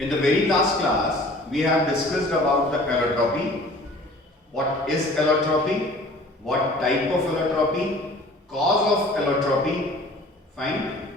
In the very last class, we have discussed about the allotropy. What is allotropy? What type of allotropy? Cause of allotropy. Fine.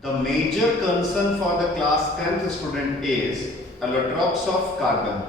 The major concern for the class 10th student is allotropes of carbon.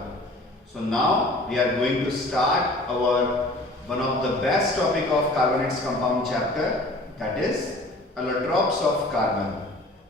So now we are going to start our one of the best topic of carbon its compound chapter, that is allotropes of carbon.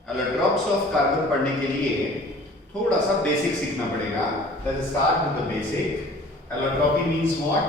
Allotropes of carbon पढ़ने के लिए थोड़ा सा basic सीखना पड़ेगा. Let's start with the basic. Allotropy means what?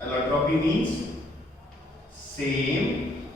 Allotropy means same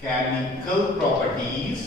chemical properties.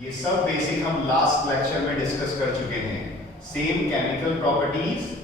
ये सब basic हम लास्ट लेक्चर में डिस्कस कर चुके हैं. Same chemical properties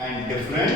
and different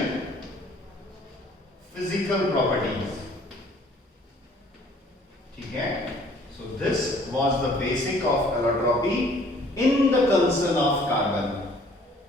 physical properties. ठीक है. So this was the basic of allotropy in the concern of carbon.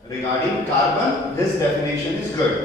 Regarding carbon, this definition is good.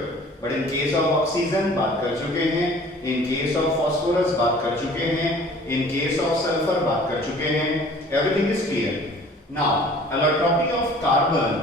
But in case of oxygen बात कर चुके हैं. In case of phosphorus बात कर चुके हैं. In case of sulfur बात कर चुके हैं. Everything is clear. Now, allotropy of carbon,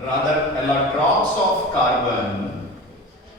rather allotropes of carbon,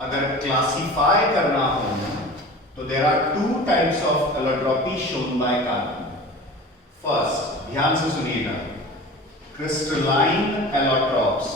अगर classify करना हो, तो there are two types of allotropy shown by carbon. First, ध्यान से सुनिएगा, crystalline allotropes,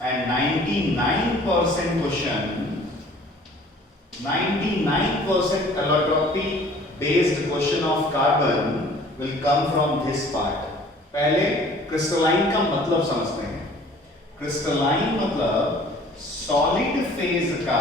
and 99% question, 99% allotropy based question of carbon will come from this part. पहले crystalline का मतलब समझते हैं. crystalline मतलब solid phase का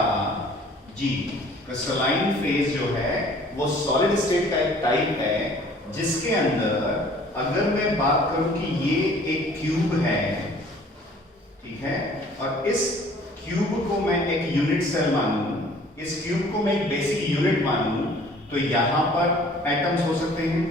जी. क्रिस्टलाइन फेज जो है वो सॉलिड स्टेट का एक टाइप है जिसके अंदर अगर मैं बात करूं कि ये एक क्यूब है, ठीक है, और इस क्यूब को मैं एक यूनिट सेल मानूं, इस क्यूब को मैं एक बेसिक यूनिट मानूं, तो यहां पर एटम्स हो सकते हैं,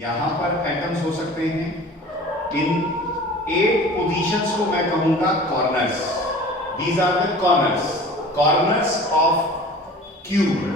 यहां पर एटम्स हो सकते हैं. इन 8 पोजीशंस को मैं कहूंगा corners. These are the corners of cube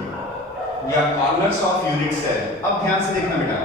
या corners of unit cell. अब ध्यान से देखना बेटा.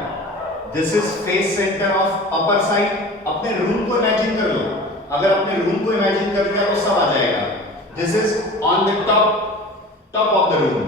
This is face center of upper side. अपने रूम को इमेजिन कर लो. अगर अपने रूम को इमेजिन कर लिया तो सब आ जाएगा. This is on the top of the room.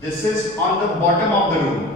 This is on the bottom of the room.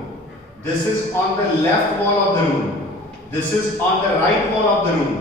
This is on the left wall of the room. This is on the right wall of the room.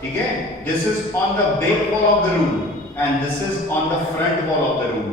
ठीक है. This is on the back wall of the room. And this is on the front wall of the room.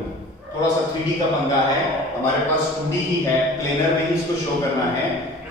थोड़ा सा 3D का पंगा है, हमारे पास 2D ही है, planar में ही इसको शो करना है.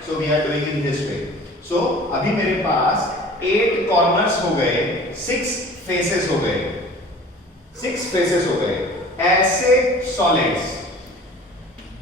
So we are doing in this way. So अभी मेरे पास 8 कॉर्नर्स हो गए, 6 फेसेस हो गए, 6 फेसेस हो गए. ऐसे solids,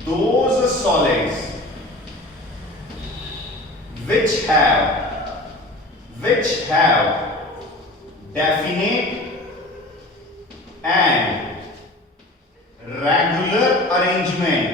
those solids which have definite and regular arrangement,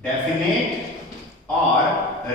definite or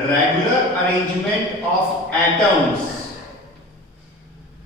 regular arrangement of atoms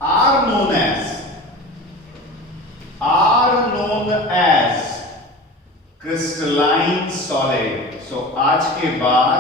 are known as crystalline solid. So आज के बाद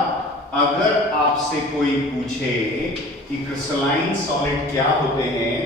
अगर आपसे कोई पूछे कि क्रिस्टलाइन सॉलिड क्या होते हैं,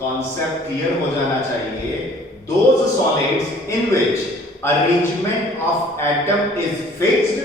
कॉन्सेप्ट क्लियर हो जाना चाहिए. Those solids in which arrangement of atom is fixed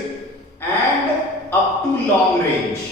and up to long range.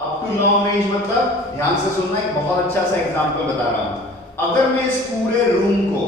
Up to long range मतलब ध्यान से सुनना, एक बहुत अच्छा सा एग्जांपल बता रहा हूं. अगर मैं इस पूरे रूम को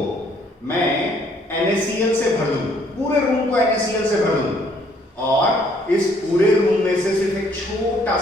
मैं NaCl से भर दूं, पूरे रूम को NaCl से भर दूं, और इस पूरे रूम में से सिर्फ एक छोटा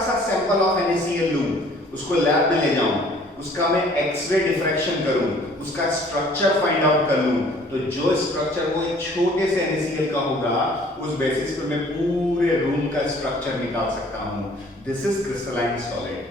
सा सैंपल ऑफ NaCl लूं, उसको लैब में ले जाऊं, उसका मैं एक्सरे डिफ्रैक्शन करूं, उसका स्ट्रक्चर फाइंड आउट कर लूं, तो जो स्ट्रक्चर वो एक छोटे से NaCl का होगा, उस बेसिस पे मैं पूरे रूम का स्ट्रक्चर निकाल सकता हूं. This is crystalline solid.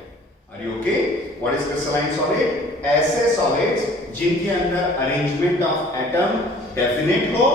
Are you okay? What is crystalline solid? ऐसे सॉलिड्स जिनके अंदर अरेंजमेंट ऑफ एटम डेफिनेट हो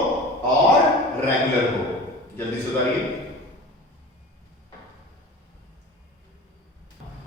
और रेगुलर हो. जल्दी सुधारिए.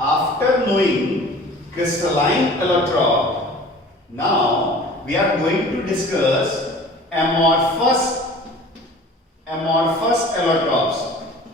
After knowing crystalline allotrope, now we are going to discuss amorphous amorphous allotropes.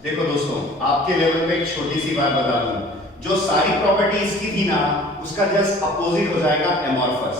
देखो दोस्तों, आपके लेवल पे एक छोटी सी बात बता दूं, जो सारी प्रॉपर्टी इसकी थी ना, उसका जस्ट अपोजिट हो जाएगा एमॉर्फस।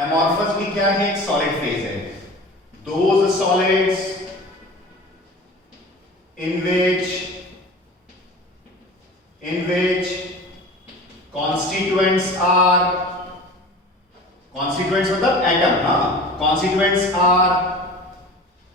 एमॉर्फस भी क्या है? एक सॉलिड फेज है। Those solids in which constituents मतलब एटम, हाँ, constituents are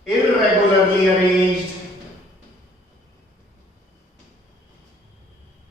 irregularly arranged,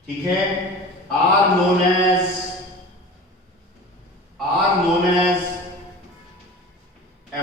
ठीक है, are known as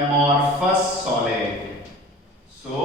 amorphous solid। सो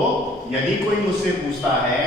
यदि कोई मुझसे पूछता है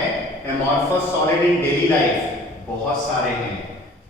amorphous solid in daily life, बहुत सारे हैं।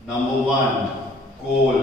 नंबर 1 कोल,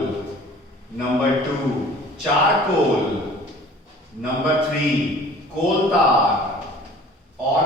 नंबर 2 चारकोल, नंबर 3 कोल तार, और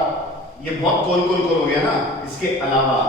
ये बहुत कोल हो गया ना। इसके अलावा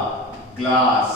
ग्लास,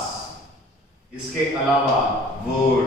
इसके अलावा वुड,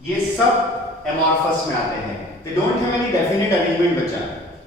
ये सब एमॉर्फस में आते हैं। They don't have any definite arrangement बच्चा,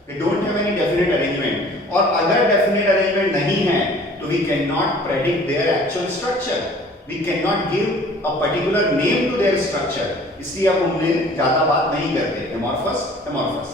they don't have any definite arrangement, और अगर definite arrangement नहीं है तो we cannot predict their actual structure, we cannot give a particular name to their structure, इसलिए आप उन्हें ज्यादा बात नहीं करते। एमॉर्फस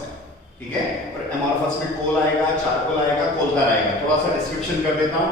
है, ठीक है। पर एमॉर्फस में कोल आएगा, चारकोल आएगा, कोलतार आएगा। थोड़ा सा डिस्क्रिप्शन कर देता हूं।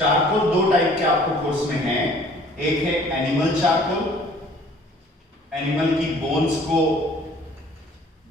चारकोल दो टाइप के आपको कोर्स में है। एक है एनिमल चारकोल, एनिमल की बोन्स को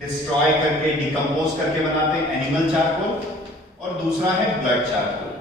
डिस्ट्रॉय करके, डिकम्पोज करके बनाते हैं एनिमल चारकोल, और दूसरा है ब्लड चारकोल,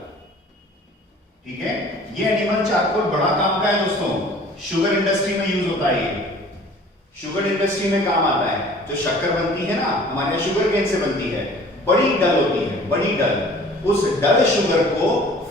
ठीक है। ये एनिमल चारकोल बड़ा काम का है दोस्तों, शुगर इंडस्ट्री में यूज होता है। ये शुगर इंडस्ट्री में काम आता है। जो शक्कर बनती है ना, हमारे यहाँ शुगर केन से बनती है, बड़ी डल होती है, बड़ी डल। उस डल शुगर को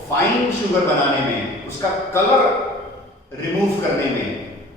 फाइन शुगर बनाने में, उसका कलर रिमूव करने में,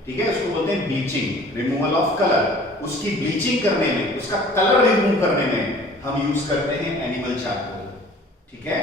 ठीक है, उसको बोलते हैं ब्लीचिंग, रिमूवल ऑफ कलर। उसकी ब्लीचिंग करने में, उसका कलर रिमूव करने में हम यूज करते हैं एनिमल चारकोल, ठीक है।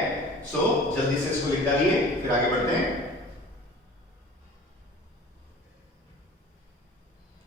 सो जल्दी से इसको लिख डालिए, फिर आगे बढ़ते हैं।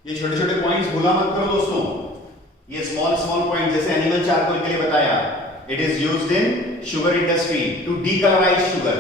ये छोटे छोटे पॉइंट्स भूला मत करो दोस्तों, ये स्मॉल पॉइंट, जैसे एनिमल चारकोल के लिए बताया, it is used in sugar industry to decolourise sugar.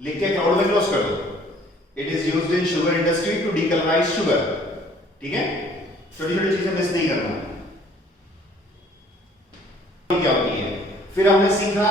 लिख के क्लाउड में क्लोज कर दो। It is used in sugar industry to decolourise sugar, ठीक है। छोटी छोटी चीजें मिस नहीं करना। क्या होती है? फिर हमने सीखा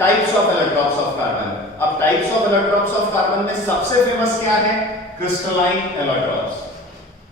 types of allotropes of carbon. अब types of allotropes of carbon में सबसे फेमस क्या है? Crystalline allotropes.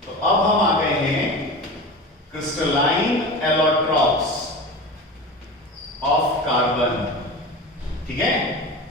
तो अब हम आ गए हैं क्रिस्टलाइन एलोट्रॉप्स ऑफ कार्बन, ठीक है।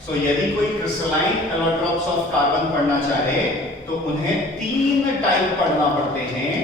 सो यदि कोई क्रिस्टलाइन एलोट्रॉप्स ऑफ कार्बन पढ़ना चाहे तो उन्हें 3 टाइप पढ़ना पड़ते हैं।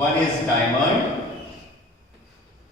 One is diamond,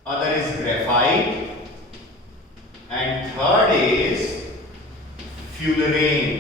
other is graphite, and third is fullerene.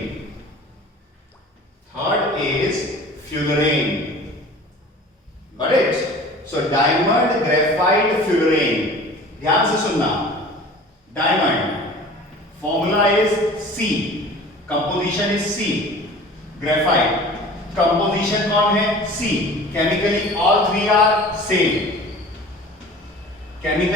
Got it? So diamond, graphite, fullerene. ध्यान से सुनना। Diamond formula is C, composition is C. Graphite composition कौन है? C. Chemically all three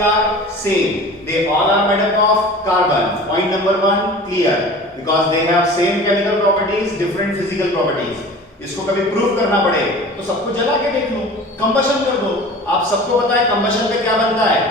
are same. They all are made up of carbon. Point number 1 clear, because they have same chemical properties, different physical properties. इसको कभी prove करना पड़े तो सबको जला के देख लो, कंबशन कर दो। आप सबको पता है कंबशन पे क्या बनता है?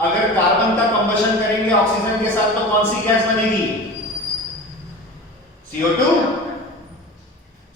अगर कार्बन का कंबशन करेंगे ऑक्सीजन के साथ तो कौन सी गैस बनेगी? CO2।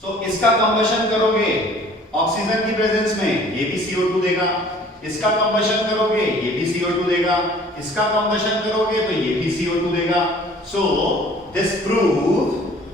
सो इसका कंबशन करोगे ऑक्सीजन की प्रेजेंस में, ये भी CO2 देगा। इसका कंबशन करोगे, ये भी CO2 देगा। इसका कंबशन करोगे तो ये भी CO2 देगा। So this prove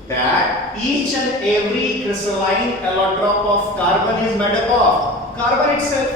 that each and every crystalline allotrop of carbon is made up of carbon itself,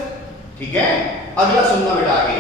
ठीक है। अगला सुनना बेटा आगे।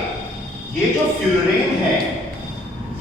ये जो फ्यूलरेन है,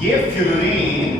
ये फ्यूलरेन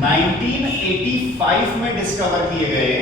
1985 में डिस्कवर किए गए,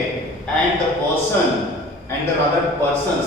एंड द पर्सन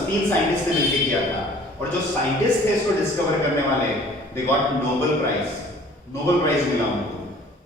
3 साइंटिस्ट ने मिलकर किया था। और जो साइंटिस्ट थे इसको डिस्कवर करने वाले, दे गॉट नोबेल प्राइज मिला उनको,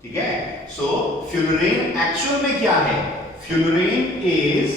ठीक है। सो फ्यूलरेन एक्चुअल में क्या है? Fullerene is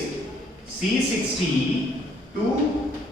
C60 to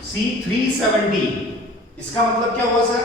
C370। इसका मतलब क्या हुआ सर?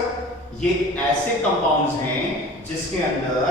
ये ऐसे कंपाउंड्स हैं जिसके अंदर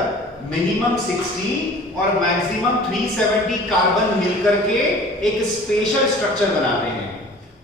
मिनिमम 60 और मैक्सिमम 370 कार्बन मिलकर के एक स्पेशल स्ट्रक्चर बनाते हैं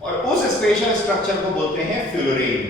और उस स्पेशल स्ट्रक्चर को बोलते हैं fullerene.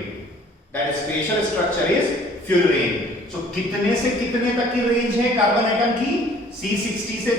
That special structure is fullerene. So कितने से कितने तक की रेंज है कार्बन एटम की? C60 से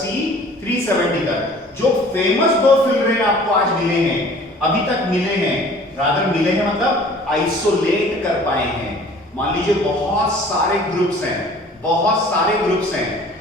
C370 तक। जो फेमस दो फ्यूलरेन आपको आज मिले हैं, अभी तक मिले हैं, रादर मिले हैं मतलब आइसोलेट कर पाए हैं। मान लीजिए बहुत सारे ग्रुप्स हैं,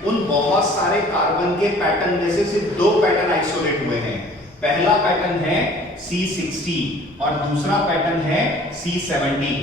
उन बहुत सारे कार्बन के पैटर्न में से सिर्फ दो पैटर्न आइसोलेट हुए हैं। पहला पैटर्न है C60 और दूसरा पैटर्न है C70।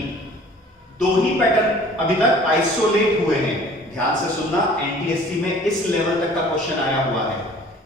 दो ही पैटर्न अभी तक आइसोलेट हुए हैं। ध्यान से सुनना, एनटीएससी में इस लेवल तक का क्वेश्चन आया हुआ है,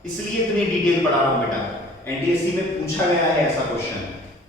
इसलिए इतनी डिटेल पढ़ा रहा हूं बेटा। एनटीएससी में पूछा गया है ऐसा क्वेश्चन,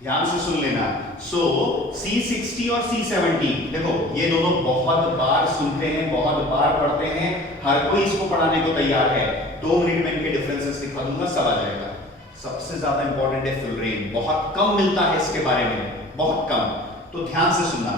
ध्यान से सुन लेना। सो C60 और C70, देखो ये दोनों बहुत बार सुनते हैं, बहुत बार पढ़ते हैं, हर कोई इसको पढ़ाने को तैयार है। 2 मिनट में इनके डिफरेंसेस दिखा दूंगा, सब आ जाएगा। सबसे ज्यादा इंपॉर्टेंट है फ्यूलरेन, बहुत कम मिलता है इसके बारे में, बहुत कम। तो ध्यान से सुनना,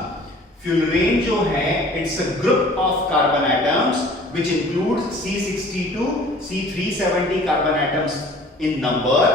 फ्यूलरेन जो है it's a group of carbon atoms which includes C60 to C370 carbon atoms in number.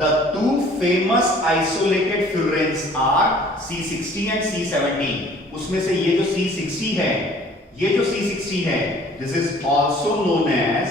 The two famous isolated fullerenes are C60 and C70. उसमें से ये जो C60 है, this is also known as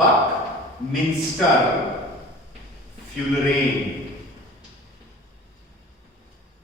Buckminster fullerene.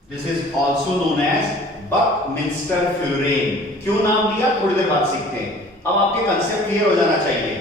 This is also known as Buckminster fullerene. क्यों नाम दिया, थोड़ी देर बाद सीखते हैं। अब आपके कंसेप्ट क्लियर हो जाना चाहिए।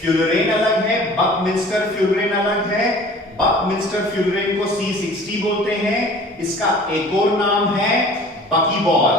फ्यूलरेन अलग है, बकमिंस्टर फ्यूलरेन अलग है। बकमिंस्टर फ्यूलरेन को C60 बोलते हैं, इसका एक और नाम है बकीबॉल।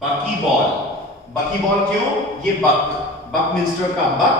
बकीबॉल क्यों? ये बकमिंस्टर का बक,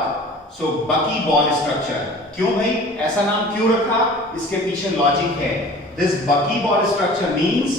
सो बकीबॉल स्ट्रक्चर। क्यों भाई ऐसा नाम क्यों रखा? इसके पीछे लॉजिक है। This buckyball structure means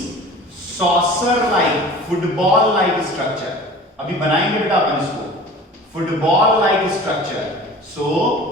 saucer like, football like structure. अभी बनाएंगे बेटा अपन इसको, फुटबॉल लाइक स्ट्रक्चर। सो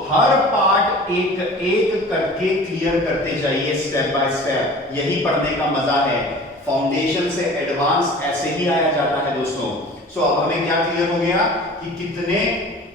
हर पार्ट एक एक करके क्लियर करते जाइए स्टेप बाय स्टेप, यही पढ़ने का मजा है। फाउंडेशन से एडवांस ऐसे ही आया जाता है दोस्तों। सो अब हमें क्या क्लियर हो गया कि कितने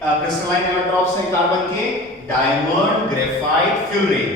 क्रिस्टलाइन एलोट्रॉप्स हैं कार्बन के? Diamond, graphite, fullerene.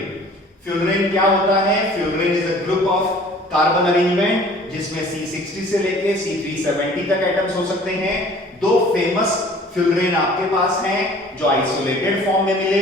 फ्यूलरेन क्या होता है? Fullerene is a group of carbon arrangement जिसमें C60 से लेके C370 तक एटम्स हो सकते हैं। दो फेमस फ्यूलरेन आपके पास हैं जो आइसोलेटेड फॉर्म में मिले,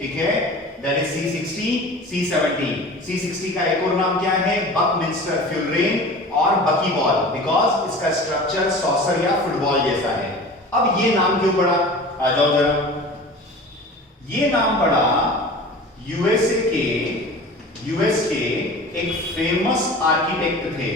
ठीक है, that is C60, C70। C60 का एक और नाम क्या है? बकमिंस्टर फ्यूलरेन और बकीबॉल, बिकॉज इसका स्ट्रक्चर सॉसर या फुटबॉल जैसा है। अब ये नाम क्यों पड़ा? आ जाओ जरा। ये नाम पड़ा यूएस के एक फेमस आर्किटेक्ट थे,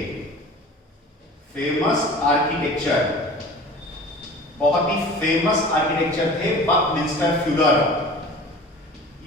बहुत ही फेमस आर्किटेक्चर थे, बकमिंस्टर फ्यूलर।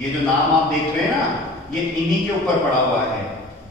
ये जो नाम आप देख रहे हैं ना, ये इन्हीं के ऊपर पड़ा हुआ है,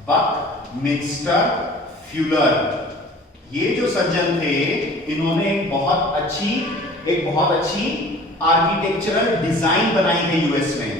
बकमिंस्टर फ्यूलर। ये जो सज्जन थे, इन्होंने एक बहुत अच्छी आर्किटेक्चरल डिजाइन बनाई है यूएस में।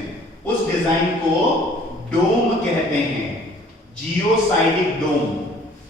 उस डिजाइन को डोम कहते हैं, जियोसाइडिक डोम।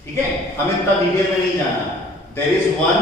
ठीक है, हमें इतना डिटेल में नहीं जाना। There is one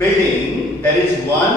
building, there is one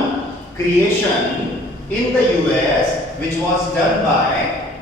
creation in the US which was done by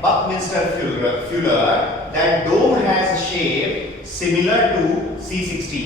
Buckminster Fuller. That dome has a shape similar to C60.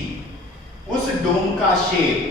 उस डोम का shape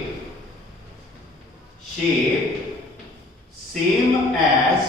same as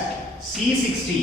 C60.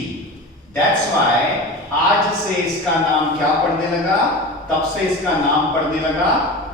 That's why आज से इसका नाम क्या पढ़ने लगा? तब से इसका नाम पढ़ने लगा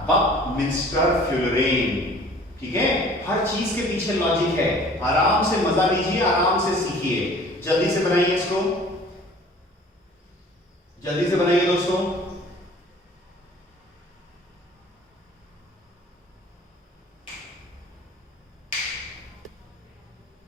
बकमिंस्टर फ्यूलरेन। ठीक है, हर चीज के पीछे लॉजिक है। आराम से मजा लीजिए, आराम से सीखिए। जल्दी से बनाइए इसको, जल्दी से बनाइए दोस्तों।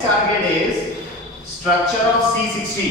Target is structure of C60।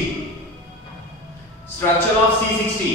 Structure of C60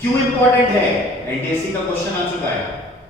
क्यों इंपॉर्टेंट है? एनटीएससी का क्वेश्चन आ चुका है।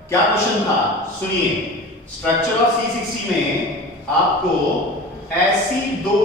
क्या क्वेश्चन था? सुनिए। स्ट्रक्चर ऑफ C60 में आपको ऐसी दो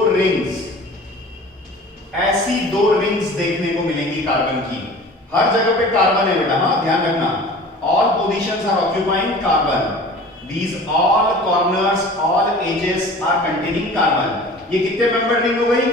रिंग्स देखने को मिलेंगी कार्बन की। हर जगह पे कार्बन है बेटा, हाँ ध्यान रखना। All positions are occupying carbon. these all corners, all edges are containing carbon. ये कितने मेंबर रिंग हो गई?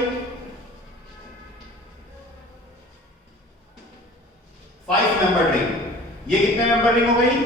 5 मेंबर रिंग। ये कितने मेंबर रिंग हो गई?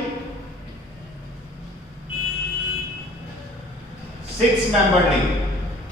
6 मेंबर रिंग।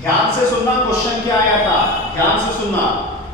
ध्यान से सुनना, क्वेश्चन क्या आया था, ध्यान से सुनना।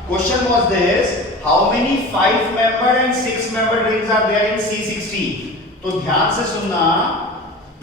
Question was this, how many 5 member and 6 member rings are there in C60? तो ध्यान से सुनना,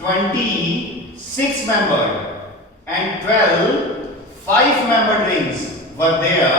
26 member and 12 5 member rings were there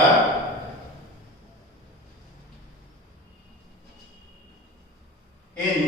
in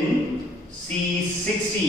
C60।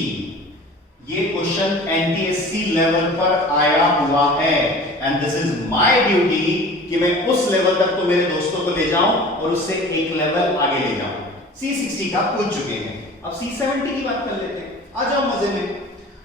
ये क्वेश्चन एनटीएससी लेवल पर आया हुआ है and this is my duty कि मैं उस लेवल तक तो मेरे दोस्तों को ले जाऊं और उससे एक लेवल आगे ले जाऊं। C60 का पूछ चुके हैं, अब C70 की बात कर लेते हैं, आ जाओ मजे में।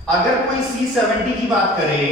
अगर कोई C70 की बात करे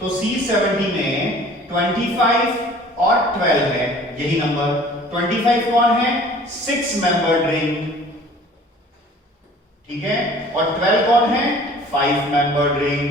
तो C70 में 25 और 12 है, यही नंबर। 25 कौन है? 6 मेंबर्ड रिंग, ठीक है, और 12 कौन है? 5 मेंबर्ड रिंग।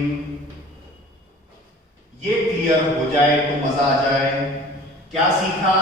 ये क्लियर हो जाए तो मजा आ जाए। क्या सीखा?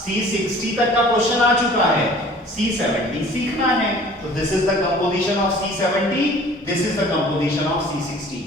C60 तक का क्वेश्चन आ चुका है, C70 सीखना है। तो this is the composition of C70, this is the composition of C60।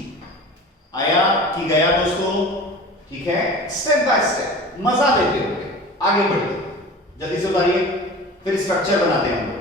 आया कि गया दोस्तों? ठीक है, स्टेप बाय स्टेप मजा लेते हुए आगे बढ़िए। जल्दी से उतारिए, फिर स्ट्रक्चर बनाते हैं हम लोग।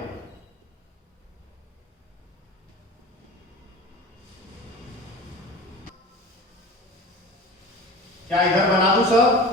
क्या इधर बना दूं सब?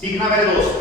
सीखना मेरे दोस्त,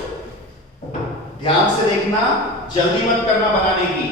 ध्यान से देखना, जल्दी मत करना बनाने की,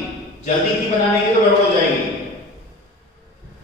जल्दी की बनाने की तो गड़बड़ हो जाएगी,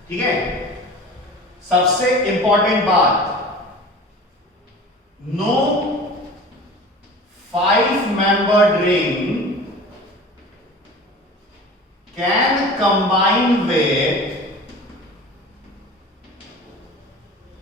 ठीक है। सबसे इंपॉर्टेंट बात, no 5 membered ring can combine with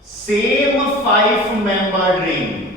same 5 membered ring.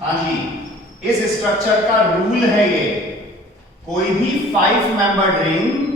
हाँ जी, इस स्ट्रक्चर का रूल है ये, कोई भी 5 मेंबर्ड रिंग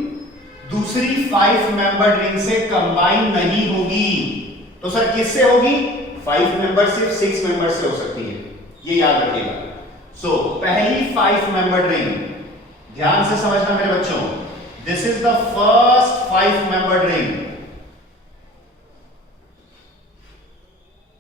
दूसरी 5 मेंबर्ड रिंग से कंबाइन नहीं होगी। तो सर किससे होगी? 5 मेंबर सिर्फ 6 मेंबर से हो सकती है, ये याद रखिएगा। सो पहली 5 मेंबर्ड रिंग, ध्यान से समझना मेरे बच्चों, this is the first 5 membered ring.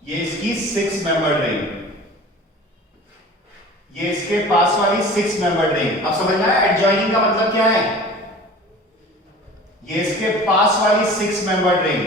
ये इसकी 6 मेंबर्ड रिंग, ये इसके पास वाली 6 मेंबर्ड रिंग। अब समझना है एडजॉइनिंग का मतलब क्या है? ये इसके पास वाली 6 मेंबर्ड रिंग,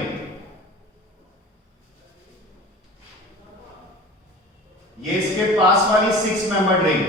ये इसके पास वाली 6 मेंबर्ड रिंग,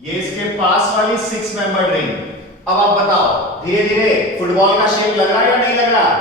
ये इसके पास वाली 6 मेंबर्ड रिंग। अब आप बताओ, धीरे धीरे फुटबॉल का शेप लग रहा है या नहीं लग रहा?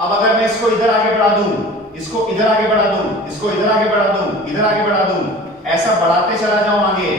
अब अगर मैं इसको इधर आगे बढ़ा दूं, इसको इधर आगे बढ़ा दूं, इसको इधर आगे बढ़ा दूं, इधर आगे बढ़ा दूं, ऐसा बढ़ाते चला जाऊं आगे,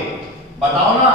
बताओ ना,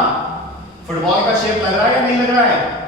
फुटबॉल का शेप लग रहा है या नहीं लग रहा है?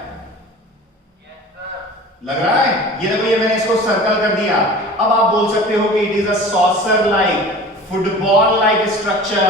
लग रहा है। ये देखो, ये मैंने इसको सर्कल कर दिया। अब आप बोल सकते हो कि it is a saucer like, football like structure.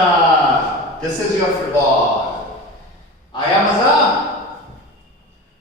This is your football. आया मजा?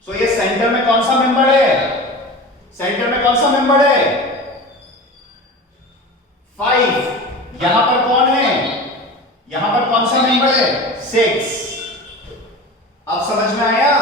सो ये सेंटर में कौन सा मेंबर है? सेंटर में कौन सा मेंबर है? 5। यहां पर कौन है? यहां पर कौन सा मेंबर है? 6। अब समझ में आया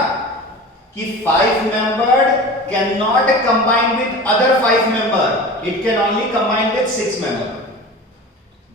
कि 5 membered can not combine with other 5 member, it can only combine with 6 member.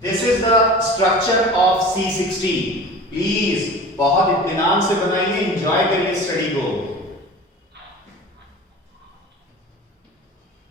This is the structure of C60। Please बहुत इत्मीनान से बनाइए, एंजॉय करिए स्टडी को।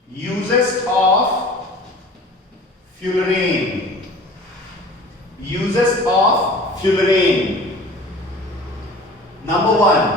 Uses of fullerene. Uses of fullerene. Number 1,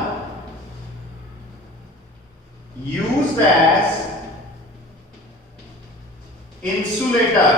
used as insulator.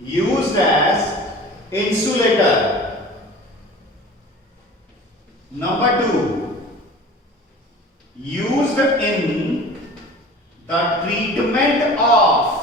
Used as insulator. Number 2, used in the treatment of,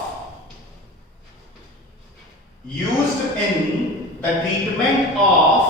used in the treatment of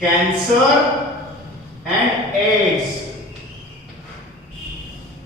cancer and AIDS,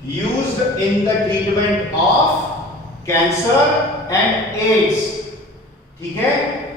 used in the treatment of cancer and AIDS. ठीक है,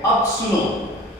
अब सुनो,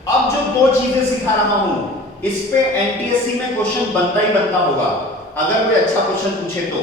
अब जो दो चीजें सिखा रहा हूं इस पे एनटीएससी में क्वेश्चन बनता ही बनता होगा, अगर कोई अच्छा क्वेश्चन पूछे तो।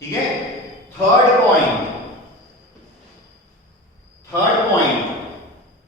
ठीक है, थर्ड पॉइंट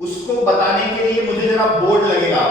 उसको बताने के लिए मुझे जरा बोर्ड लगेगा,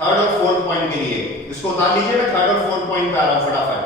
थर्ड और फोर्थ पॉइंट के लिए। इसको उतार लीजिए, मैं थर्ड और फोर्थ पॉइंट पे आ रहा हूं फटाफट,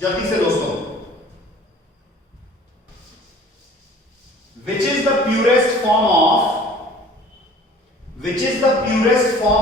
जल्दी से दोस्तों। Which is the purest form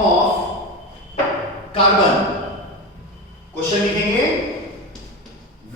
of carbon? Question लिखेंगे,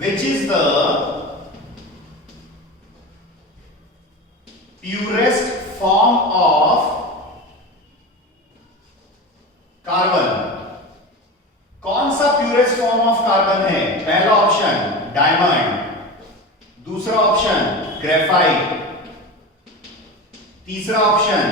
which is the purest form of carbon? कौन सा purest form of carbon है? पहला ऑप्शन डायमंड, दूसरा ऑप्शन ग्रेफाइट, तीसरा ऑप्शन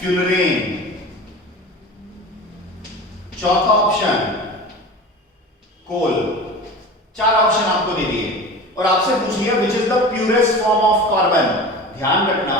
फ्यूलरेन, चौथा ऑप्शन कोल। चार ऑप्शन आपको दे दिए और आपसे पूछ लिया which is the purest form of carbon. ध्यान रखना,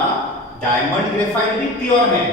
डायमंड ग्रेफाइट भी प्योर है,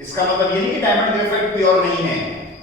इसका मतलब ये नहीं कि डायमंड ग्रेफाइट प्योर नहीं है,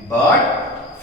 but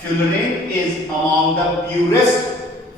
fullerene is among the purest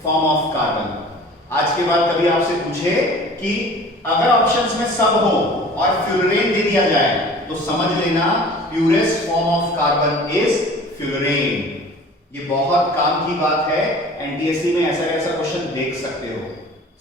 form of carbon. आज के बाद कभी आपसे पूछे कि अगर ऑप्शंस में सब हो और फ्यूलरेन दे दिया जाए तो समझ लेना purest form of carbon is fullerene. ये बहुत काम की बात है, एनटीएससी में ऐसा कैसा क्वेश्चन देख सकते हो,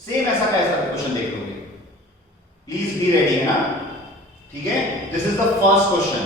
सेम ऐसा कैसा क्वेश्चन देख लोगे। प्लीज बी रेडी है ना। ठीक है, this is the first question.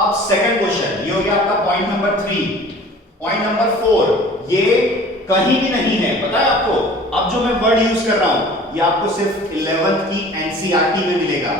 अब सेकंड क्वेश्चन, ये हो गया आपका पॉइंट नंबर 3। पॉइंट नंबर 4 ये कहीं भी नहीं है, पता है आपको। अब जो मैं वर्ड यूज कर रहा हूं ये आपको सिर्फ 11th की एनसीईआरटी में मिलेगा।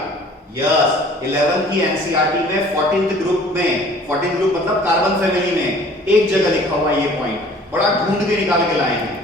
यस, 11th की एनसीईआरटी में 14th ग्रुप में, 14th ग्रुप मतलब कार्बन फैमिली में एक जगह लिखा हुआ है ये पॉइंट, बड़ा ढूंढ के निकाल के लाए हैं।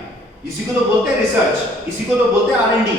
इसी को तो बोलते हैं रिसर्च, इसी को तो बोलते हैं आरएनडी।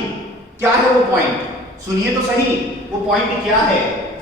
क्या है वो पॉइंट? सुनिए तो सही, वो पॉइंट क्या है,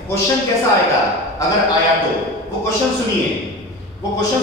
क्वेश्चन कैसा आएगा अगर आया तो। वो क्वेश्चन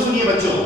सुनिए बच्चों।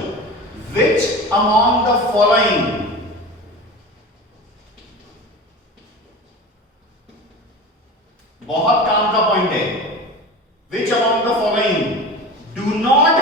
Which among the following बहुत काम का पॉइंट है। Which among the following do not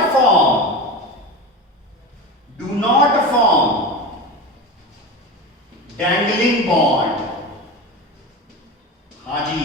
form dangling bond? हाँ जी,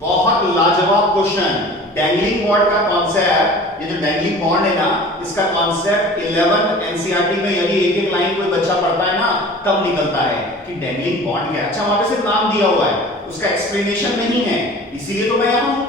बहुत लाजवाब क्वेश्चन। डैंगलिंग बॉन्ड का कॉन्सेप्ट, ये जो डैंगलिंग बॉन्ड है ना, इसका कॉन्सेप्ट 11 एनसीईआरटी में यदि एक लाइन कोई बच्चा पढ़ता है ना तब निकलता है कि डैंगलिंग बॉन्ड क्या है। अच्छा, वहां पे सिर्फ नाम दिया हुआ है, उसका एक्सप्लेनेशन नहीं है, इसीलिए तो मैं यहां हूं।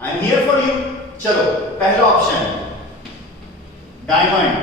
I am here for you. चलो, पहला ऑप्शन डायमंड,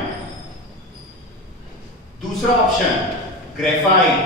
दूसरा ऑप्शन ग्रेफाइट,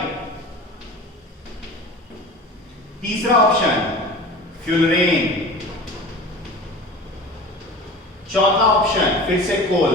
तीसरा ऑप्शन फ्यूलरेन, चौथा ऑप्शन फिर से coal.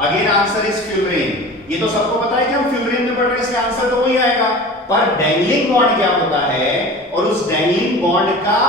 Again answer is fullerene. ये तो सबको पता है कि हम फ्यूलरेन में पढ़ रहे हैं, इसका आंसर तो वही आएगा। पर डैंगलिंग बॉन्ड क्या होता है और उस डैंगलिंग बॉन्ड का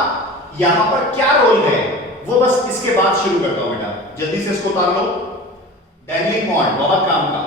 यहां पर क्या रोल है, वो बस इसके बाद शुरू करता हूं बेटा, जल्दी से इसको उतार लो। डैंगलिंग बॉन्ड बहुत काम का,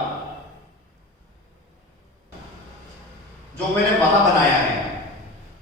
जो मैंने वहां बनाया है।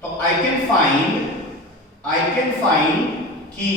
तो आई कैन फाइंड कि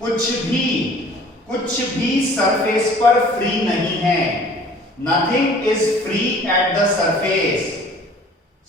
कुछ भी सरफेस पर फ्री नहीं है। Nothing is free at the surface.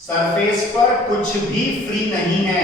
Surface पर कुछ भी फ्री नहीं है।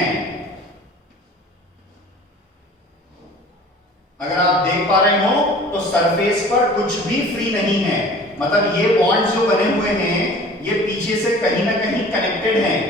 अगर आप देख पा रहे हो तो सरफेस पर कुछ भी फ्री नहीं है, मतलब ये बॉन्ड्स जो बने हुए हैं ये पीछे से कहीं ना कहीं कनेक्टेड हैं।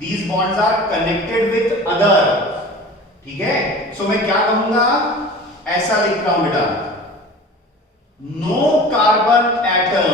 These bonds are connected with other. ठीक है, सो मैं क्या कहूंगा, ऐसा लिख रहा हूं बेटा, no carbon atom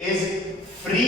is free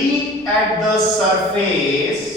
at the surface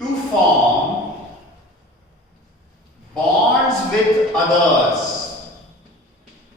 to form bonds with others.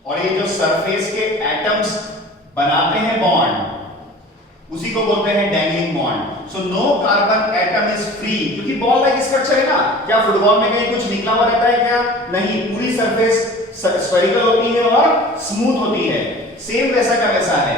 और ये जो सरफेस के एटम्स बनाते हैं बॉन्ड, उसी को बोलते हैं dangling bond. So no carbon atom is free, क्योंकि बॉल लाइक स्ट्रक्चर है ना। क्या फुटबॉल में कहीं कुछ निकला हुआ रहता है क्या? नहीं, पूरी सरफेस स्फेरिकल होती है और स्मूथ होती है। सेम वैसा का वैसा है।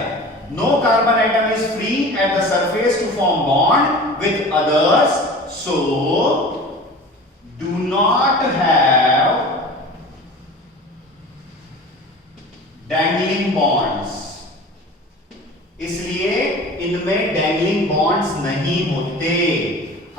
No carbon atom is free at the surface to form bond with others, so do not have dangling bonds. इसलिए इनमें डैंगलिंग बॉन्ड्स नहीं होते।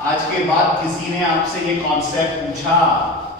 आज के बाद किसी ने आपसे ये कॉन्सेप्ट पूछा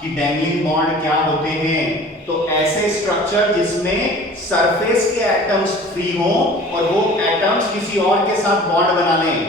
कि डैंगलिंग बॉन्ड क्या होते हैं, तो ऐसे स्ट्रक्चर जिसमें सरफेस के एटम्स फ्री हो और वो एटम्स किसी और के साथ बॉन्ड बना लें,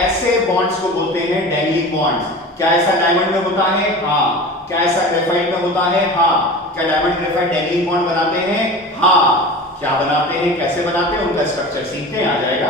ऐसे बॉन्ड्स को बोलते हैं डैंगलिंग बॉन्ड्स। क्या ऐसा डायमंड में होता है? हाँ। क्या ऐसा ग्रेफाइट में होता है? हाँ। क्या डायमंड ग्रेफाइट डैंगलिंग बॉन्ड बनाते हैं? हाँ। क्या बनाते हैं, कैसे बनाते हैं, उनका स्ट्रक्चर सीखते हैं, आ जाएगा।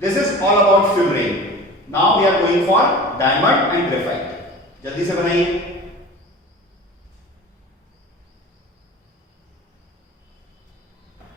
This is all about fullerene. Now we are going for diamond and graphite. जल्दी से बनाइए।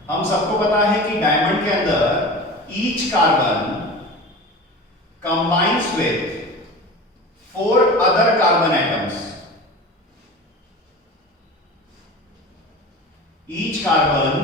हम सबको पता है कि डायमंड के अंदर each carbon combines with 4 other carbon atoms. Each carbon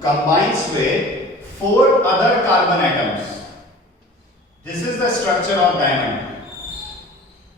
combines with 4 other carbon atoms. This is the structure of diamond.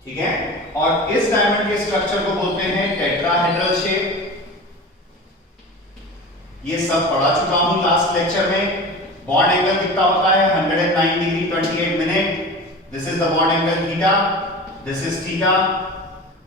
ठीक है? और इस डायमंड के स्ट्रक्चर को बोलते हैं टेट्राहेड्रल शेप। ये सब पढ़ा चुका हूं लास्ट लेक्चर में। बॉन्ड एंगल कितना होता है? 109 degree 28 minute. This is the bond angle theta, this is theta.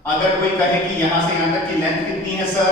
अगर कोई कहे कि यहां से यहां तक की लेंथ कितनी है sir,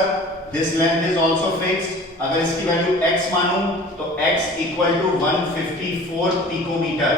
this length is also fixed. अगर इसकी वैल्यू x मानूं तो x इक्वल टू 154 पिकोमीटर।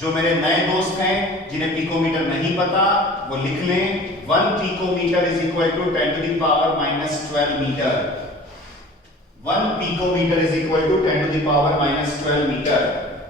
जो मेरे नए दोस्त हैं जिन्हें पिकोमीटर नहीं पता वो लिख लें, 1 picometer is equal to 10 to the power -12 meter. 1 picometer is equal to 10 to the power -12 meter.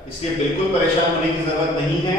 इसलिए बिल्कुल परेशान होने की जरूरत नहीं है।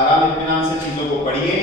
आराम इत्मीनान से चीजों को पढ़िए।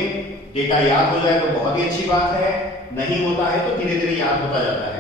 डेटा याद हो जाए तो बहुत ही अच्छी बात है, नहीं होता है तो धीरे धीरे याद होता जाता है।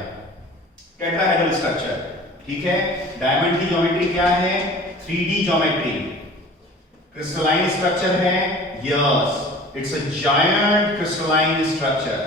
टेट्राहेड्रल स्ट्रक्चर, ठीक है। डायमंड की ज्योमेट्री क्या है? 3D geometry. क्रिस्टलाइन स्ट्रक्चर है, yes, it's a giant crystalline structure.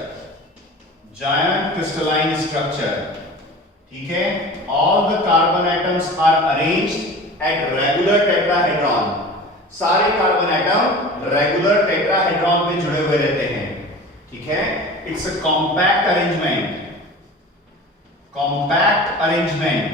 Giant crystalline structure, ठीक है। All the carbon atoms are arranged at regular tetrahedron. सारे कार्बन एटम रेगुलर टेट्राहेड्रॉन में जुड़े हुए रहते हैं, ठीक है। It's a compact arrangement. Compact arrangement.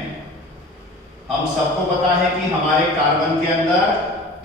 हम सबको पता है कि हमारे कार्बन के अंदर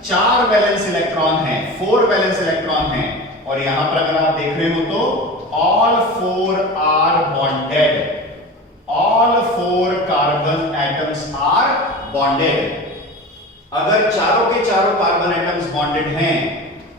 4 वैलेंस इलेक्ट्रॉन हैं, 4 वैलेंस इलेक्ट्रॉन हैं, और यहां पर अगर आप देख रहे हो तो all 4 are bonded. All 4 carbon atoms are bonded. अगर चारों के चारों कार्बन एटम्स बॉन्डेड हैं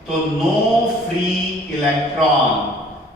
तो नो फ्री इलेक्ट्रॉन।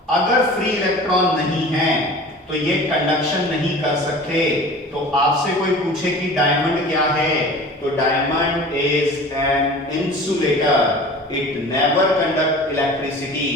अगर फ्री इलेक्ट्रॉन नहीं है तो ये कंडक्शन नहीं कर सकते। तो आपसे कोई पूछे कि डायमंड क्या है, तो diamond is an insulator, it never conduct electricity.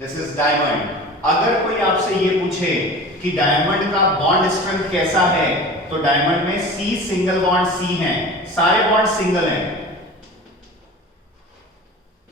This is diamond. अगर कोई आपसे ये पूछे कि डायमंड का बॉन्ड स्ट्रेंथ कैसा है, तो डायमंड में C सिंगल बॉन्ड C है, सारे बॉन्ड सिंगल हैं,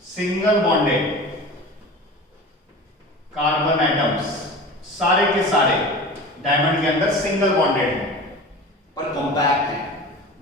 सिंगल बॉन्डेड कार्बन एटम्स, सारे के सारे डायमंड के अंदर सिंगल बॉन्डेड हैं और कॉम्पैक्ट हैं,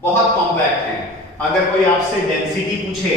बहुत कॉम्पैक्ट हैं। अगर कोई आपसे डेंसिटी पूछे,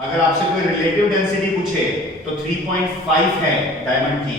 अगर आपसे कोई रिलेटिव डेंसिटी पूछे तो 3.5 है डायमंड की,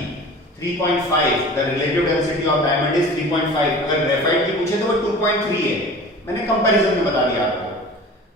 3.5। The relative density of diamond is 3.5। अगर ग्रेफाइट की पूछे तो वो 2.3 है। मैंने कंपैरिजन में बता दिया आपको।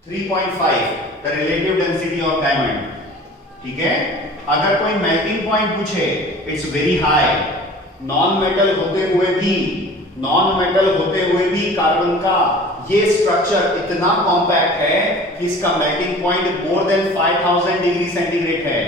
3.5 the relative density of diamond, ठीक है। अगर कोई मेल्टिंग पॉइंट पूछे, it's very high. Non metal होते हुए भी कार्बन का ये स्ट्रक्चर इतना कॉम्पैक्ट है कि इसका melting point more than 5000 degree centigrade है,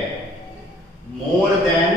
more than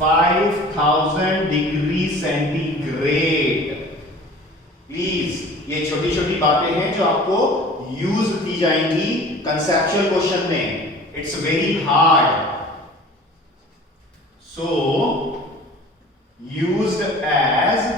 5000 degree centigrade. Please ये छोटी छोटी बातें हैं जो आपको यूज की जाएंगी कंसेप्चुअल क्वेश्चन में। It's very hard, so used as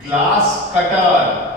glass cutter.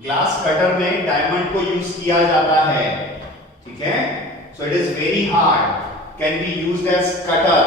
Glass cutter में डायमंड को यूज किया जाता है, ठीक है। So it is very hard, can be used as cutter,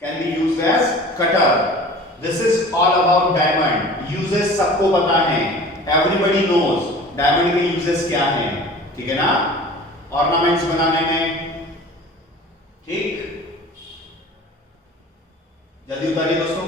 can be used as cutter. This is all about diamond. Uses सबको पता है, एवरीबॉडी नोज डायमंड के यूजेस क्या हैं, ठीक है ना, ऑर्नामेंट्स बनाने में, ठीक। जल्दी उतारिए दोस्तों।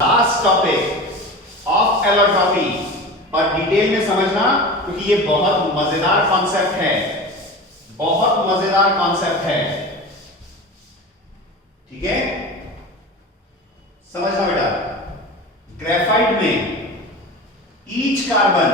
लास्ट टॉपिक ऑफ एलोट्रॉपी, और डिटेल में समझना क्योंकि ये बहुत मजेदार कॉन्सेप्ट है, बहुत मजेदार कॉन्सेप्ट है, ठीक है। समझना बेटा, ग्रेफाइट में each carbon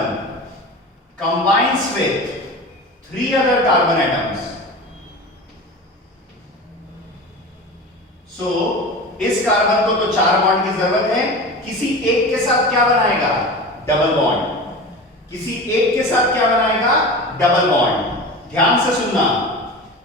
combines with 3 other carbon atoms. So इस कार्बन को तो 4 बॉन्ड की जरूरत है, किसी एक के साथ क्या बनाएगा, डबल बॉन्ड, किसी एक के साथ क्या बनाएगा, डबल बॉन्ड। ध्यान से सुनना,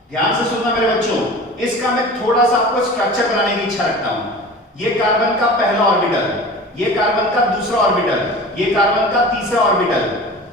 ध्यान से सुनना मेरे बच्चों, इसका मैं थोड़ा सा आपको स्ट्रक्चर बनाने की इच्छा रखता हूं। ये कार्बन का पहला ऑर्बिटल, ये कार्बन का दूसरा ऑर्बिटल, ये कार्बन का तीसरा ऑर्बिटल,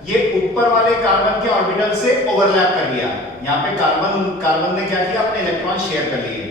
ये ऊपर वाले कार्बन के ऑर्बिटल से ओवरलैप कर लिया। यहां पे कार्बन ने क्या किया, अपने इलेक्ट्रॉन शेयर कर लिए,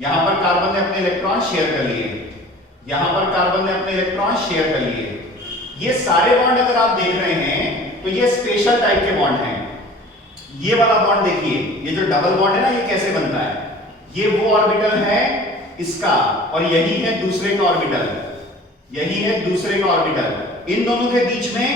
यहां पर कार्बन ने अपने इलेक्ट्रॉन शेयर कर लिए, यहां पर कार्बन ने अपने इलेक्ट्रॉन शेयर कर लिए। ये सारे बॉन्ड अगर आप देख रहे हैं तो ये स्पेशल टाइप के बॉन्ड हैं। ये वाला बॉन्ड देखिए, ये जो डबल बॉन्ड है ना, ये कैसे बनता है, ये वो ऑर्बिटल है इसका, और यही है दूसरे का ऑर्बिटल, यही है दूसरे का ऑर्बिटल। इन दोनों के बीच में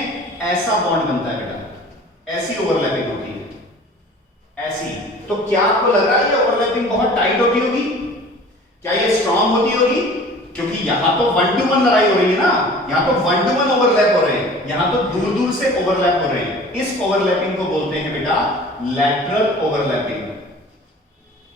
ऐसा बॉन्ड बनता है बेटा, ऐसी ओवरलैपिंग होती है, ऐसी। तो क्या आपको लग रहा है ये ओवरलैपिंग बहुत टाइट होती होगी, क्या ये स्ट्रांग होती होगी? क्योंकि यहां तो 1 to 1 लड़ाई हो रही है ना, यहां तो 1 to 1 ओवरलैप हो रहे हैं, यहां तो दूर दूर से ओवरलैप हो रहे हैं। इस ओवरलैपिंग को बोलते हैं बेटा lateral overlapping,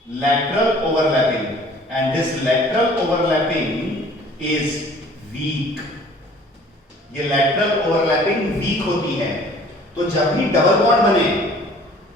lateral overlapping, and this lateral overlapping is weak. ये लैटरल ओवरलैपिंग वीक होती है। तो जब भी डबल बॉन्ड बने,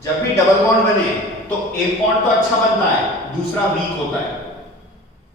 जब भी डबल बॉन्ड बने तो एक बॉन्ड तो अच्छा बनता है, दूसरा वीक होता है,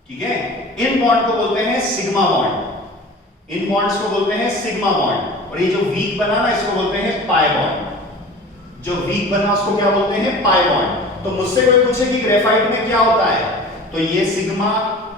ठीक है। इन बॉन्ड को बोलते हैं सिग्मा बॉन्ड, इन बॉन्ड्स को बोलते हैं सिग्मा बॉन्ड, और ये जो वीक बना ना, इसको बोलते हैं पाई बॉन्ड। जो वीक बना उसको क्या बोलते हैं, पाई बॉन्ड। तो मुझसे कोई पूछे कि ग्रेफाइट में क्या होता है, तो ये सिग्मा,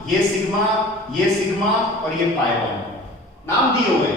ये सिग्मा, ये सिग्मा और ये पाई बॉन्ड नाम दिए हुए,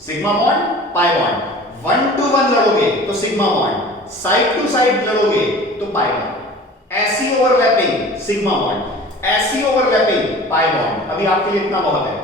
sigma bond, pi bond. 1 to 1 लड़ोगे तो sigma bond, side to side लड़ोगे तो पाई बॉन्ड। ऐसी ओवरलैपिंग सिग्मा बॉन्ड, ऐसी ओवरलैपिंग पाई बॉन्ड। अभी आपके लिए इतना बहुत है,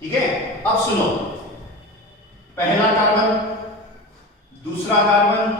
ठीक है। अब सुनो, पहला कार्बन, दूसरा कार्बन,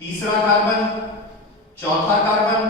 तीसरा कार्बन, चौथा कार्बन,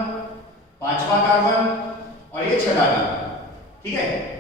पांचवा कार्बन और ये छठा कार्बन, ठीक है।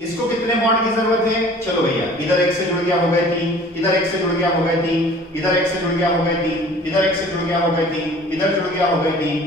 इसको कितने बॉन्ड की जरूरत है, चलो भैया, इधर एक से जुड़ गया हो गए 3, इधर एक से जुड़ गया हो गए 3, इधर एक से जुड़ गया हो गए 3, इधर एक से जुड़ गया हो गए 3, इधर जुड़ गया हो गए 3,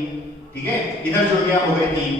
ठीक है, इधर जुड़ गया हो गए 3।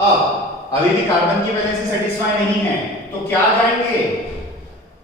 अब अभी भी कार्बन की वैलेंसी सेटिस्फाई नहीं है, तो क्या आ जाएंगे,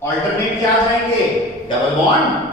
ऑल्टरनेट क्या आ जाएंगे, डबल बॉन्ड।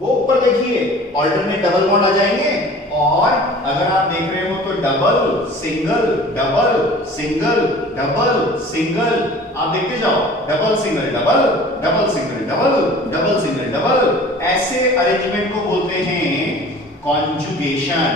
वो ऊपर देखिए, ऑल्टरनेट डबल बॉन्ड आ जाएंगे। और अगर आप देख रहे हो तो double single, double single, double single, आप देखते जाओ, double single double, double single double, double single double. ऐसे अरेंजमेंट को बोलते हैं कॉन्जुगेशन।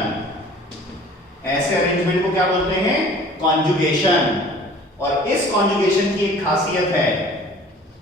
ऐसे अरेंजमेंट को क्या बोलते हैं, कॉन्जुगेशन। और इस कॉन्जुगेशन की एक खासियत है,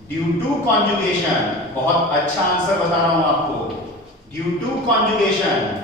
ड्यू टू कॉन्जुगेशन, बहुत अच्छा आंसर बता रहा हूं आपको, due to conjugation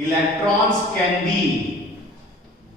electrons can be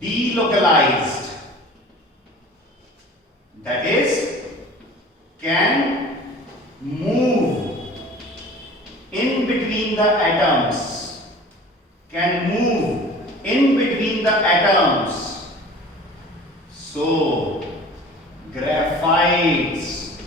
delocalized, that is can move in between the atoms, can move in between the atoms. So graphites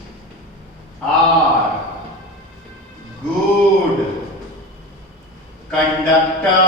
are good conductor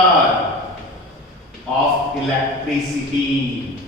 of electricity.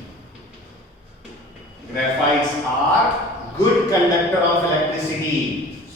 Graphites are good conductor of electricity.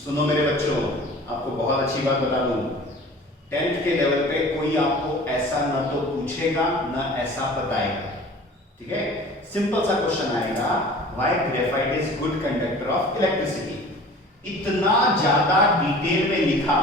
सुनो मेरे बच्चों, आपको बहुत अच्छी बात बता दूं, 10th के लेवल पे कोई आपको ऐसा ना तो पूछेगा ना ऐसा बताएगा, ठीक है। सिंपल सा क्वेश्चन आएगा, why graphite is good conductor of electricity. इतना ज्यादा डिटेल में लिखा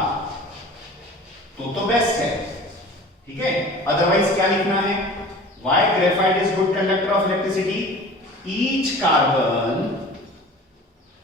तो बेस्ट है, ठीक है। अदरवाइज क्या लिखना है, why graphite is good conductor of electricity, each carbon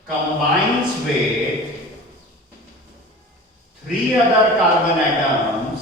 combines with 3 other carbon atoms,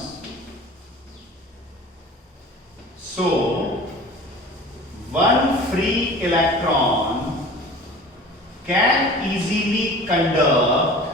so one free electron can easily conduct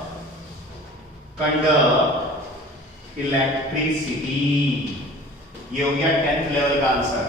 electricity। ये हो गया 10th लेवल का आंसर,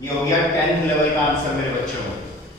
ये हो गया 10th लेवल का आंसर मेरे बच्चों।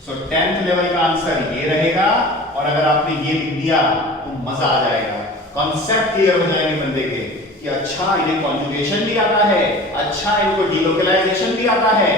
सो 10th लेवल का आंसर ये रहेगा, और अगर आपने ये लिख दिया तो मजा आ जाएगा, कॉन्सेप्ट क्लियर हो जाएंगे बंदे के कि अच्छा इन्हें कॉन्जुगेशन भी आता है, अच्छा इनको डिलोकलाइजेशन भी आता है,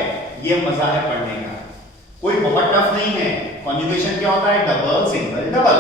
ये मजा है पढ़ने का। कोई बहुत टफ नहीं है। कॉन्जुगेशन क्या होता है, double single double,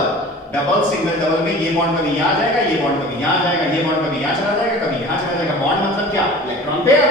double single double में ये बॉन्ड कभी यहां जाएगा, ये बॉन्ड कभी यहां जाएगा, ये बॉन्ड कभी यहां चला जाएगा, कभी यहां चला जाएगा। बॉन्ड मतलब क्या, इलेक्ट्रॉन पेयर,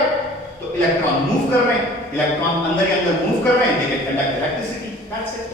तो इलेक्ट्रॉन मूव कर रहे हैं, इलेक्ट्रॉन अंदर ही अंदर मूव कर रहे हैं, they can conduct electricity. That's it,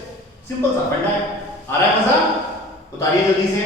simple सा फंडा है। आ रहा है मजा, उतारिए जल्दी से।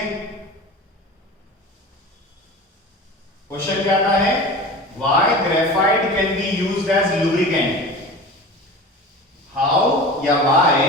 क्वेश्चन क्या आता है, why graphite can be used as lubricant, how या why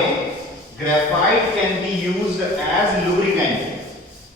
graphite can be used as lubricant.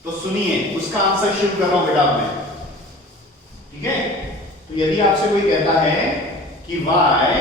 तो सुनिए, उसका आंसर शुरू कर रहा हूं बेटा मैं, ठीक है। तो यदि आपसे कोई कहता है कि why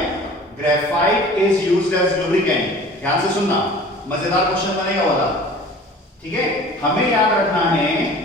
graphite is used as lubricant, ध्यान से सुनना, मजेदार क्वेश्चन बनेगा वाला, ठीक है। हमें याद रखना है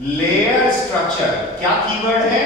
लेयर स्ट्रक्चर, क्या कीवर्ड है,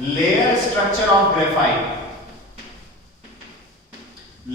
layer structure of graphite,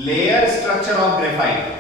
layer structure of graphite.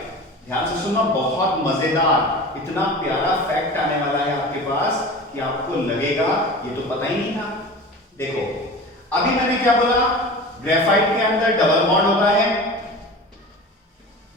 ध्यान से सुनना, बहुत मजेदार, इतना प्यारा फैक्ट आने वाला है आपके पास कि आपको लगेगा ये तो पता ही नहीं था। देखो, अभी मैंने क्या बोला, ग्रेफाइट के अंदर डबल बॉन्ड होता है,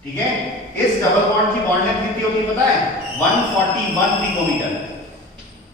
ठीक है। इस डबल बॉन्ड की बॉन्ड लेंथ कितनी होती है पता है, 141 पिकोमीटर।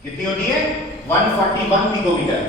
कितनी होती है, 141 पिकोमीटर।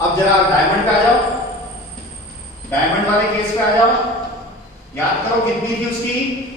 अब जरा डायमंड पे आ जाओ, डायमंड वाले केस पे आ जाओ, याद करो कितनी थी उसकी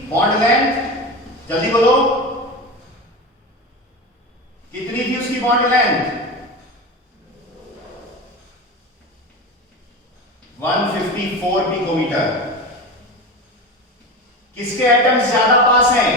बॉन्ड लेंथ, जल्दी बोलो कितनी थी उसकी बॉन्ड लेंथ, 154 पिकोमीटर। किसके एटम्स ज्यादा पास हैं,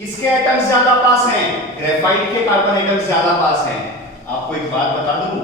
किसके एटम्स ज्यादा पास हैं, ग्रेफाइट के कार्बन एटम्स ज्यादा पास हैं। आपको एक बात बता दूं,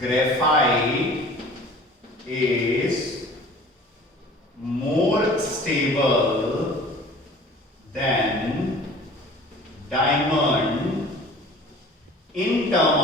graphite is more stable than diamond in terms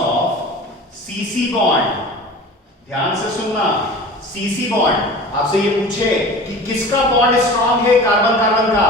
of CC bond। ध्यान से सुनना, CC बॉन्ड, आपसे ये पूछे कि किसका बॉन्ड स्ट्रांग है कार्बन कार्बन का,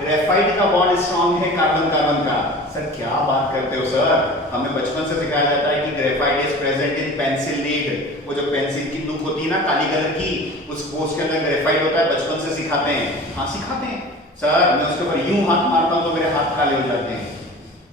ग्रेफाइट का बॉन्ड स्ट्रांग है कार्बन कार्बन का। सर क्या बात करते हो सर, हमें बचपन से सिखाया जाता है कि graphite is present in pencil lead, वो जो पेंसिल की नोक होती है ना काली कलर की, उसके अंदर ग्रेफाइट होता है, बचपन से सिखाते हैं। हाँ सिखाते हैं सर, मैं उसके ऊपर यूं हाथ मारता हूं तो मेरे हाथ काले हो जाते हैं,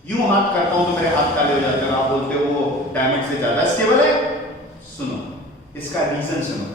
यूं हाथ करता हूं तो मेरे हाथ काले हो जाते हैं, आप बोलते हो वो डायमंड से ज्यादा स्टेबल है। सुनो इसका रीजन, सुनो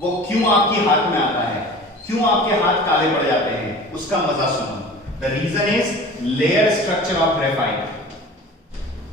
वो क्यों आपकी हाथ में आता है, क्यों आपके हाथ काले पड़ जाते हैं, उसका मजा सुनो। The reason is layer structure of graphite.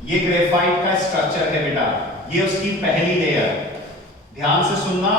ये ग्रेफाइट का स्ट्रक्चर है बेटा, ये उसकी पहली लेयर। ध्यान से सुनना,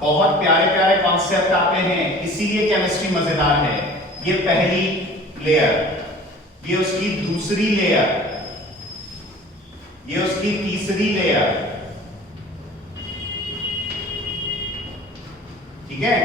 बहुत प्यारे प्यारे कॉन्सेप्ट आते हैं, इसीलिए केमिस्ट्री मजेदार है। ये पहली लेयर, ये उसकी दूसरी लेयर, ये उसकी तीसरी लेयर, ठीक है।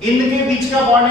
इनके बीच का बॉन्ड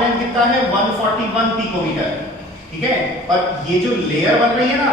लेंथ कितना है, 141 पिकोमीटर, ठीक है। और ये जो लेयर बन रही है ना,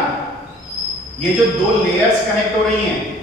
ये जो दो लेयर्स कनेक्ट हो रही हैं,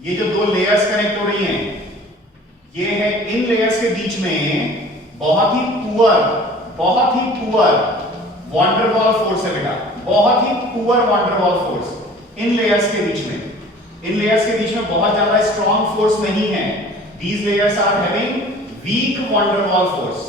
ये जो दो लेयर्स कनेक्ट हो रही हैं, ये है इन लेयर्स के बीच में बहुत ही पुअर वॉन्डरवॉल फोर्स है बेटा, बहुत ही poor van der Waals force in layers के बीच में। इन लेयर्स के बीच में बहुत ज्यादा स्ट्रॉन्ग फोर्स नहीं है। These layers are having weak van der Waal force।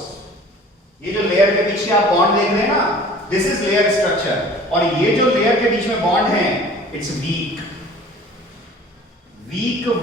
ये जो लेयर के बीच में आप बॉन्ड देख रहे हैं ना, दिस इज लेयर स्ट्रक्चर, और ये जो लेयर के बीच में बॉन्ड है, it's weak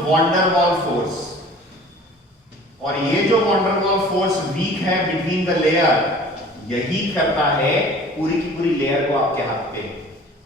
van der Waal force। और ये जो van der Waal force weak है बिटवीन द लेयर, यही करता है पूरी की पूरी लेयर को आपके हाथ पे।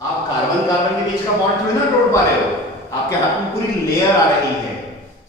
आप कार्बन कार्बन के बीच का बॉन्ड थोड़ी ना तोड़ पा रहे हो, आपके हाथ में पूरी लेयर आ रही है।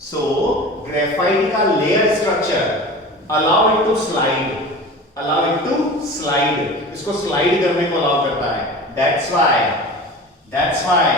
सो ग्रेफाइट का layer structure allow it to slide, allow it to slide, इसको स्लाइड करने को अलाउ करता है। That's why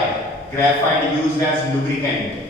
graphite used as lubricant,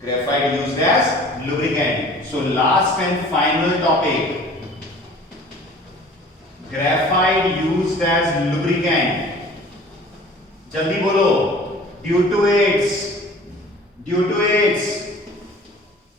graphite used as lubricant. So last and final topic, graphite used as lubricant. जल्दी बोलो। due to its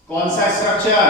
कौन सा structure?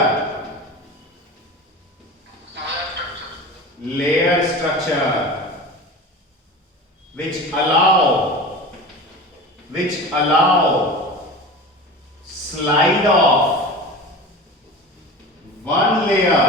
layer structure which allow slide off one layer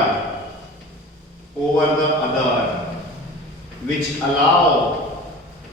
over the other, which allow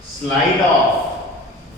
slide off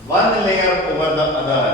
one layer over the other.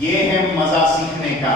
ये है मजा सीखने का।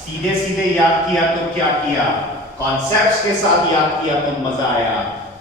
सीधे सीधे याद किया तो क्या किया, कॉन्सेप्ट्स के साथ याद किया तो मजा आया।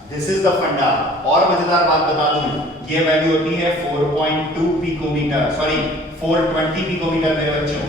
दिस इज द फंडा। और मजेदार बात बता दूं, ये वैल्यू होती है 4.2 पिकोमीटर, सॉरी 420 पिकोमीटर मेरे बच्चों।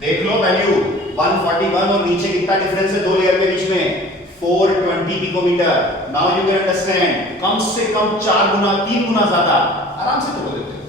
देख लो वैल्यू 141 और नीचे कितना डिफरेंस है दो लेयर के बीच में, 420 picometre. Now you can understand, कम से कम 4 गुना 3 गुना ज्यादा आराम से तोड़ देते हो,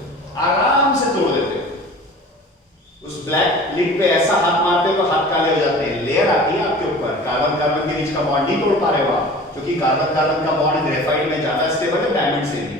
आराम से तोड़ देते हो। उस ब्लैक लिड पे ऐसा हाथ मारते हो तो हाथ काले हो जाते हैं। लेयर आती है आपके ऊपर, कार्बन कार्बन के बीच का बॉन्ड नहीं तोड़ पा रहे हो आप, क्योंकि कार्बन कार्बन का बॉन्ड ग्रेफाइट में ज्यादा स्टेबल है डायमंड से भी।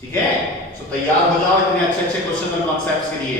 ठीक है, सो तैयार हो जाओ इतने अच्छे अच्छे क्वेश्चन और कॉन्सेप्ट्स के लिए।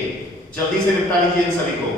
जल्दी से निपटा लीजिए इन सभी को।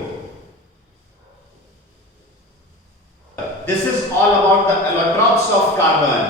This is all about the allotropes of carbon.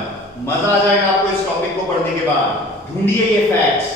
मजा आ जाएगा आपको इस टॉपिक को पढ़ने के बाद। ढूंढिए ये फैक्ट्स,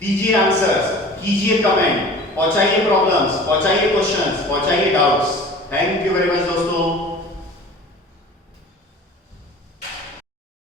दीजिए आंसर्स, कीजिए कमेंट, पहुंचाइए प्रॉब्लम्स, पहुंचाइए क्वेश्चंस, पहुंचाइए doubts. Thank you very much दोस्तों।